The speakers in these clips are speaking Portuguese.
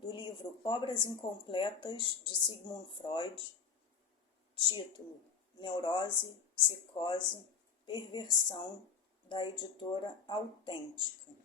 do livro Obras Incompletas de Sigmund Freud, título Neurose, Psicose, Perversão, da editora Autêntica.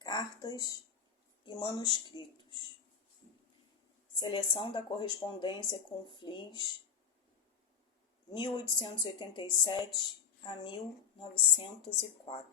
Cartas e manuscritos. Seleção da correspondência com Fliess, 1887 a 1904.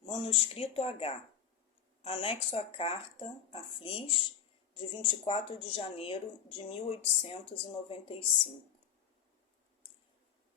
Manuscrito H. Anexo à carta a Fliess, de 24 de janeiro de 1895.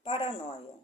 Paranoia.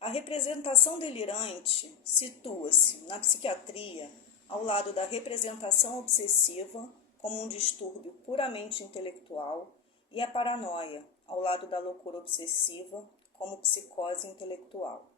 A representação delirante situa-se na psiquiatria ao lado da representação obsessiva como um distúrbio puramente intelectual e a paranoia ao lado da loucura obsessiva como psicose intelectual.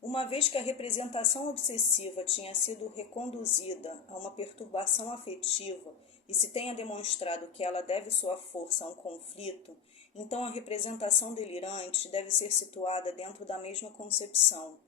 Uma vez que a representação obsessiva tinha sido reconduzida a uma perturbação afetiva e se tenha demonstrado que ela deve sua força a um conflito, então a representação delirante deve ser situada dentro da mesma concepção.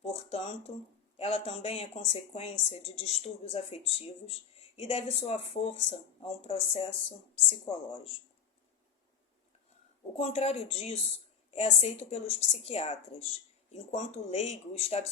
Portanto, ela também é consequência de distúrbios afetivos e deve sua força a um processo psicológico. O contrário disso é aceito pelos psiquiatras, enquanto o leigo está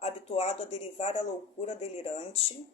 habituado a derivar a loucura delirante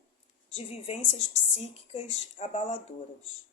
de vivências psíquicas abaladoras.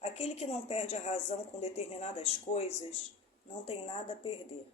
Aquele que não perde a razão com determinadas coisas não tem nada a perder.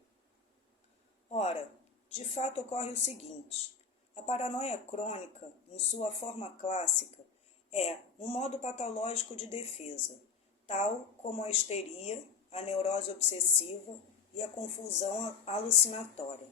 Ora, de fato ocorre o seguinte: a paranoia crônica, em sua forma clássica, é um modo patológico de defesa, tal como a histeria, a neurose obsessiva e a confusão alucinatória.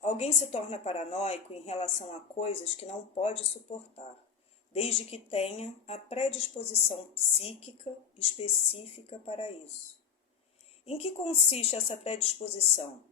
Alguém se torna paranoico em relação a coisas que não pode suportar, desde que tenha a predisposição psíquica específica para isso. Em que consiste essa predisposição?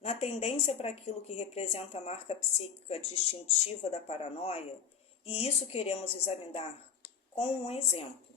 Na tendência para aquilo que representa a marca psíquica distintiva da paranoia, e isso queremos examinar com um exemplo.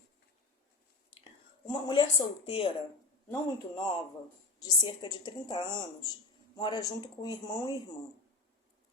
Uma mulher solteira, não muito nova, de cerca de 30 anos, mora junto com o irmão e irmã.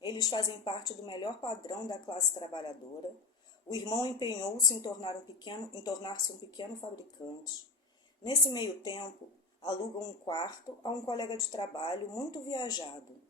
Eles fazem parte do melhor padrão da classe trabalhadora. O irmão empenhou-se em tornar-se um pequeno fabricante. Nesse meio tempo, alugam um quarto a um colega de trabalho muito viajado,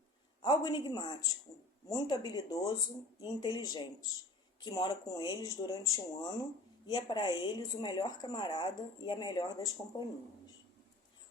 algo enigmático, muito habilidoso e inteligente, que mora com eles durante um ano e é para eles o melhor camarada e a melhor das companhias.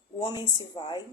O homem se vai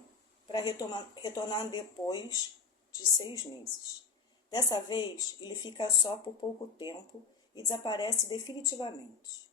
para retornar depois de 6 meses. Dessa vez, ele fica só por pouco tempo e desaparece definitivamente.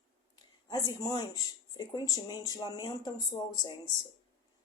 As irmãs frequentemente lamentam sua ausência.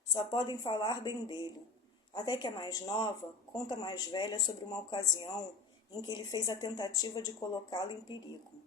Só podem falar bem dele, até que a mais nova conta à mais velha sobre uma ocasião em que ele fez a tentativa de colocá-la em perigo.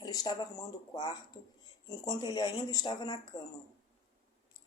Ela estava arrumando o quarto, enquanto ele ainda estava na cama.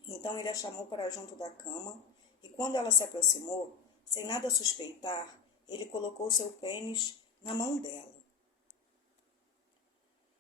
Então ele a chamou para junto da cama, e quando ela se aproximou, sem nada suspeitar, ele colocou seu pênis na mão dela.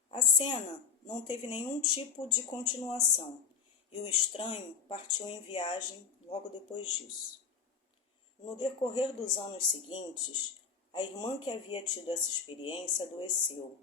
A cena não teve nenhum tipo de continuação, e o estranho partiu em viagem logo depois disso. No decorrer dos anos seguintes, a irmã que havia tido essa experiência adoeceu,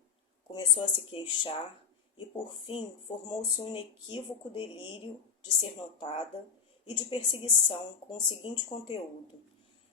começou a se queixar e, por fim, formou-se um inequívoco delírio de ser notada e de perseguição com o seguinte conteúdo: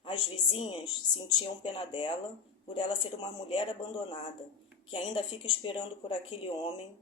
as vizinhas sentiam pena dela por ela ser uma mulher abandonada, que ainda fica esperando por aquele homem.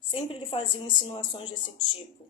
Sempre lhe faziam insinuações desse tipo,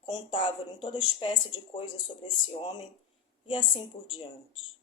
contavam-lhe toda espécie de coisas sobre esse homem e assim por diante.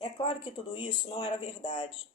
É claro que tudo isso não era verdade.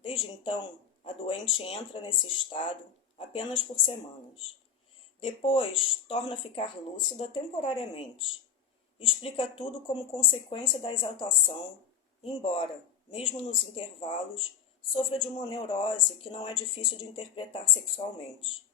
Desde então, a doente entra nesse estado apenas por semanas. Depois, torna a ficar lúcida temporariamente. Explica tudo como consequência da exaltação, embora, mesmo nos intervalos, sofra de uma neurose que não é difícil de interpretar sexualmente.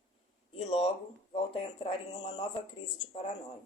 E logo volta a entrar em uma nova crise de paranoia.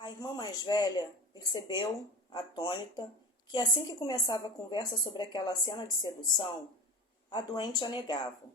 A irmã mais velha percebeu, atônita, que assim que começava a conversa sobre aquela cena de sedução, a doente a negava.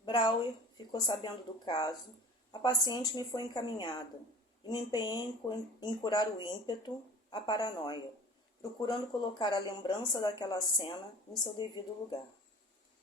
Brauer ficou sabendo do caso A paciente me foi encaminhada e me empenhei em curar o ímpeto, a paranoia, procurando colocar a lembrança daquela cena em seu devido lugar.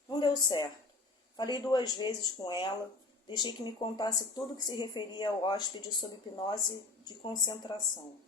Não deu certo. Falei 2 vezes com ela, deixei que me contasse tudo que se referia ao hóspede sob hipnose de concentração.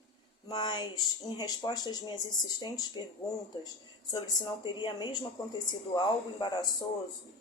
Mas, em resposta às minhas insistentes perguntas sobre se não teria mesmo acontecido algo embaraçoso,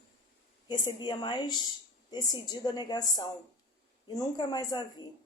recebi a mais decidida negação e nunca mais a vi.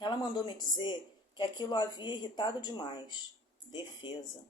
Ela mandou me dizer que aquilo a havia irritado demais. Defesa.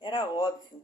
Era óbvio.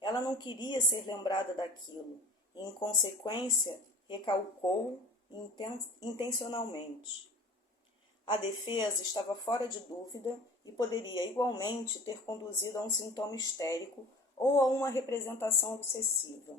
Ela não queria ser lembrada daquilo e, em consequência, recalcou intencionalmente. A defesa estava fora de dúvida e poderia igualmente ter conduzido a um sintoma histérico ou a uma representação obsessiva.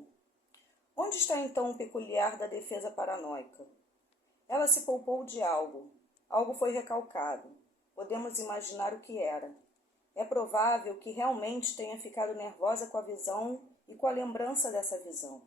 Onde está então o peculiar da defesa paranoica? Ela se poupou de algo. Algo foi recalcado. Podemos imaginar o que era. É provável que realmente tenha ficado nervosa com a visão e com a lembrança dessa visão.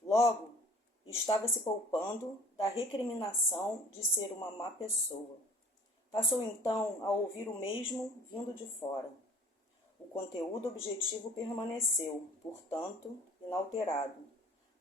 Logo, estava se poupando da recriminação de ser uma má pessoa. Passou então a ouvir o mesmo vindo de fora. O conteúdo objetivo permaneceu, portanto, inalterado,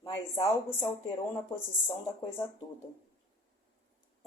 mas algo se alterou na posição da coisa toda.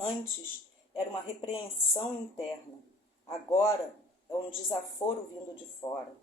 Antes era uma repreensão interna, agora é um desaforo vindo de fora.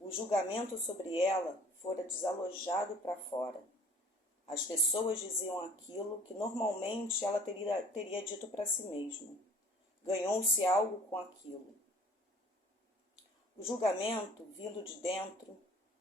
O julgamento sobre ela fora desalojado para fora. As pessoas diziam aquilo que normalmente ela teria dito para si mesma. Ganhou-se algo com aquilo. O julgamento, vindo de dentro,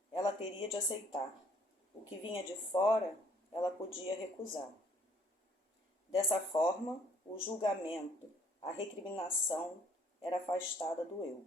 ela teria de aceitar. O que vinha de fora, ela podia recusar. Dessa forma, o julgamento, a recriminação, era afastada do eu.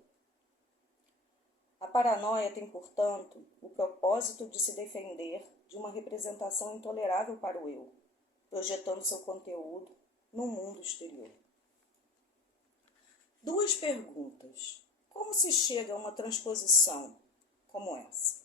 A paranoia tem, portanto, o propósito de se defender de uma representação intolerável para o eu, projetando seu conteúdo no mundo exterior. 2 perguntas. Como se chega a uma transposição como essa?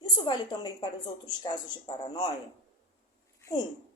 Isso vale também para os outros casos de paranoia? 1.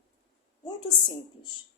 Muito simples.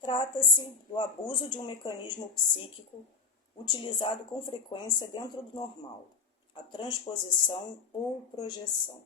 Trata-se do abuso de um mecanismo psíquico utilizado com frequência dentro do normal, a transposição ou projeção.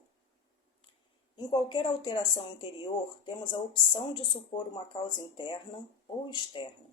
Em qualquer alteração interior, temos a opção de supor uma causa interna ou externa.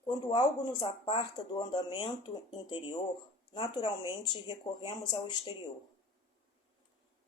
Quando algo nos aparta do andamento interior, naturalmente recorremos ao exterior.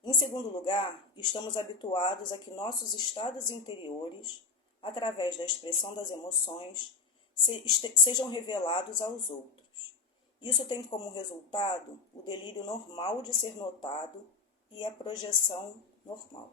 Em segundo lugar, estamos habituados a que nossos estados interiores, através da expressão das emoções, sejam revelados aos outros. Isso tem como resultado o delírio normal de ser notado e a projeção normal.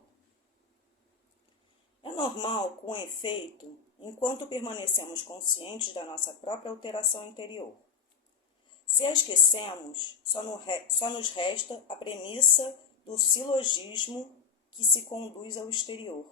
É normal, com efeito, enquanto permanecemos conscientes da nossa própria alteração interior. Se a esquecemos, só nos resta a premissa do silogismo que se conduz ao exterior.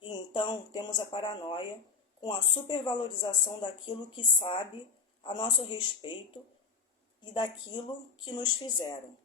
E então temos a paranoia com a supervalorização daquilo que sabe a nosso respeito e daquilo que nos fizeram.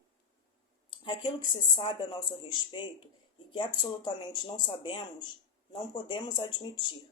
Aquilo que se sabe a nosso respeito e que absolutamente não sabemos, não podemos admitir.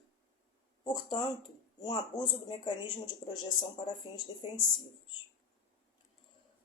Portanto, um abuso do mecanismo de projeção para fins defensivos.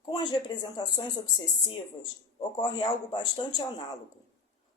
Com as representações obsessivas, ocorre algo bastante análogo.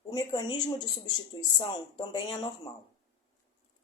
O mecanismo de substituição também é normal.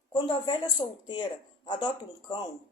Quando a velha solteira adota um cão,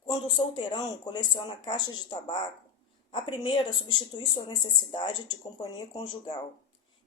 quando o solteirão coleciona caixas de tabaco, a primeira substitui sua necessidade de companhia conjugal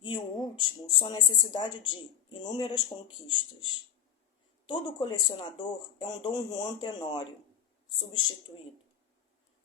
e o último sua necessidade de inúmeras conquistas. Todo colecionador é um Dom Juan Tenório, substituído.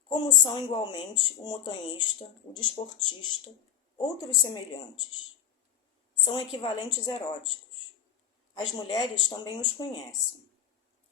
Como são igualmente o montanhista, o desportista, outros semelhantes. São equivalentes eróticos. As mulheres também os conhecem.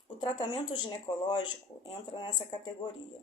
O tratamento ginecológico entra nessa categoria.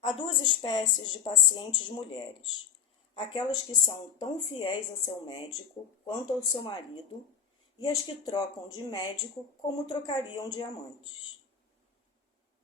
Há 2 espécies de pacientes mulheres. Aquelas que são tão fiéis a seu médico quanto ao seu marido e as que trocam de médico como trocariam de amantes.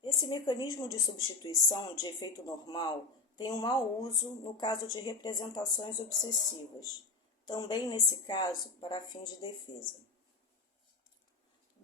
Esse mecanismo de substituição de efeito normal tem um mau uso no caso de representações obsessivas, também nesse caso para fins de defesa.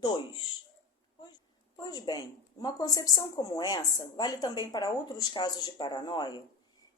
2. Pois bem, uma concepção como essa vale também para outros casos de paranoia?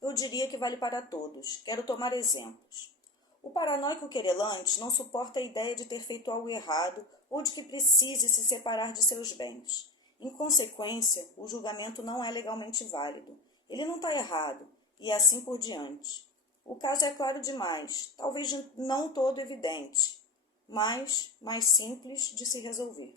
Eu diria que vale para todos. Quero tomar exemplos. O paranoico querelante não suporta a ideia de ter feito algo errado ou de que precise se separar de seus bens. Em consequência, o julgamento não é legalmente válido. Ele não está errado, e assim por diante. O caso é claro demais, talvez não todo evidente, mas mais simples de se resolver.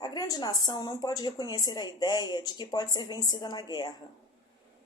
A grande nação não pode reconhecer a ideia de que pode ser vencida na guerra.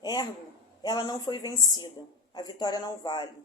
Ergo, ela não foi vencida. A vitória não vale.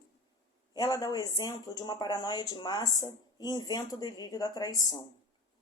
Ela dá o exemplo de uma paranoia de massa e inventa o delírio da traição.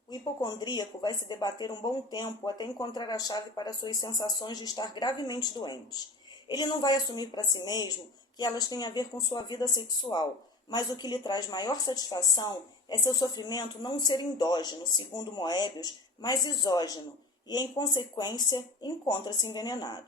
O hipocondríaco vai se debater um bom tempo até encontrar a chave para suas sensações de estar gravemente doente. Ele não vai assumir para si mesmo que elas têm a ver com sua vida sexual, mas o que lhe traz maior satisfação é seu sofrimento não ser endógeno, segundo Moebius, mas exógeno, e, em consequência, encontra-se envenenado.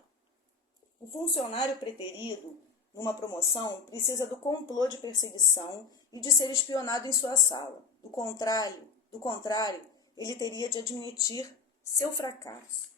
O funcionário preterido numa promoção precisa do complô de perseguição e de ser espionado em sua sala. Do contrário, ele teria de admitir seu fracasso.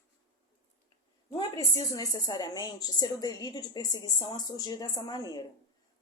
Não é preciso necessariamente ser o delírio de perseguição a surgir dessa maneira.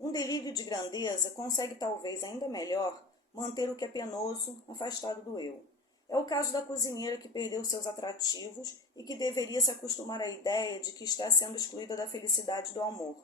Um delírio de grandeza consegue, talvez ainda melhor, manter o que é penoso afastado do eu. É o caso da cozinheira que perdeu seus atrativos e que deveria se acostumar à ideia de que está sendo excluída da felicidade do amor.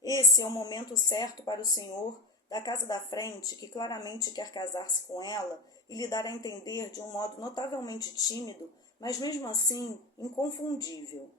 Esse é o momento certo para o senhor da casa da frente, que claramente quer casar-se com ela e lhe dar a entender de um modo notavelmente tímido, mas mesmo assim inconfundível.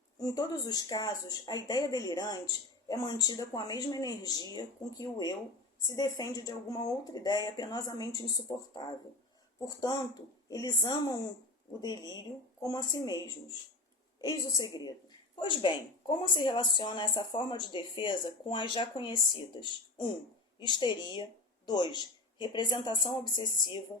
Em todos os casos, a ideia delirante é mantida com a mesma energia com que o eu se defende de alguma outra ideia penosamente insuportável. Portanto, eles amam o delírio como a si mesmos. Eis o segredo. Pois bem, como se relaciona essa forma de defesa com as já conhecidas? 1. Histeria. 2. Representação obsessiva.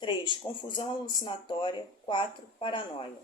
3. Confusão alucinatória. 4. Paranoia.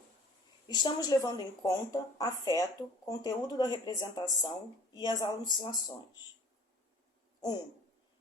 Estamos levando em conta afeto, conteúdo da representação e as alucinações. 1.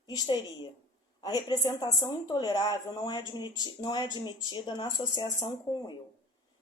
Histeria. A representação intolerável não é admitida na associação com o eu.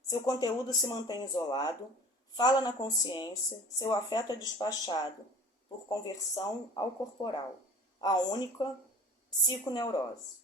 Seu conteúdo se mantém isolado, fala na consciência, seu afeto é despachado, por conversão ao corporal, a única psiconeurose.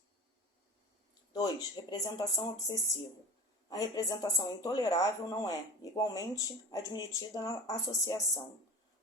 2. Representação obsessiva. A representação intolerável não é, igualmente, admitida na associação.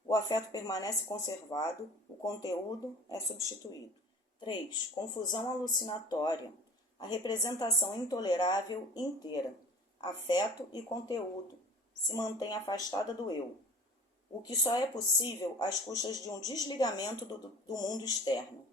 O afeto permanece conservado, o conteúdo é substituído. 3. Confusão alucinatória. A representação intolerável inteira, afeto e conteúdo, se mantém afastada do eu, o que só é possível às custas de um desligamento do mundo externo.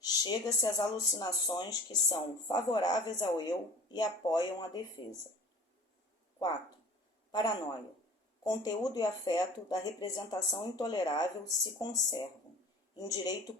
Chega-se às alucinações que são favoráveis ao eu e apoiam a defesa. 4. Paranoia. Conteúdo e afeto da representação intolerável se conservam, em direito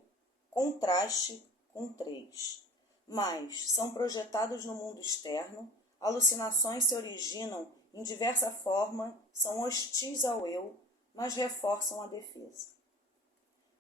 contraste com 3. Mas são projetados no mundo externo, alucinações se originam em diversa forma, são hostis ao eu, mas reforçam a defesa.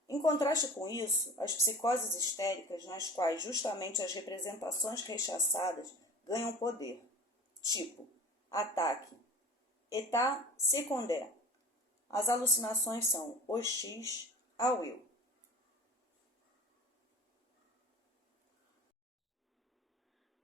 Em contraste com isso, as psicoses histéricas, nas quais justamente as representações rechaçadas ganham poder, tipo ataque, état secondaire. As alucinações são hostis ao eu.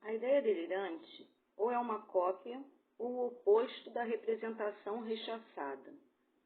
A ideia delirante ou é uma cópia ou o oposto da representação rechaçada,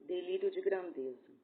delírio de grandeza.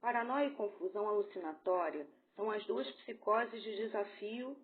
Paranoia e confusão alucinatória são as duas psicoses de desafio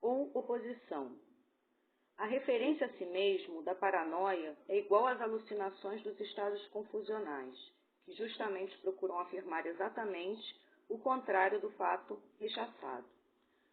ou oposição. A referência a si mesmo da paranoia é igual às alucinações dos estados confusionais, que justamente procuram afirmar exatamente o contrário do fato rechaçado.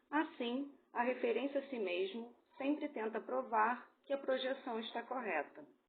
Assim, a referência a si mesmo sempre tenta provar que a projeção está correta.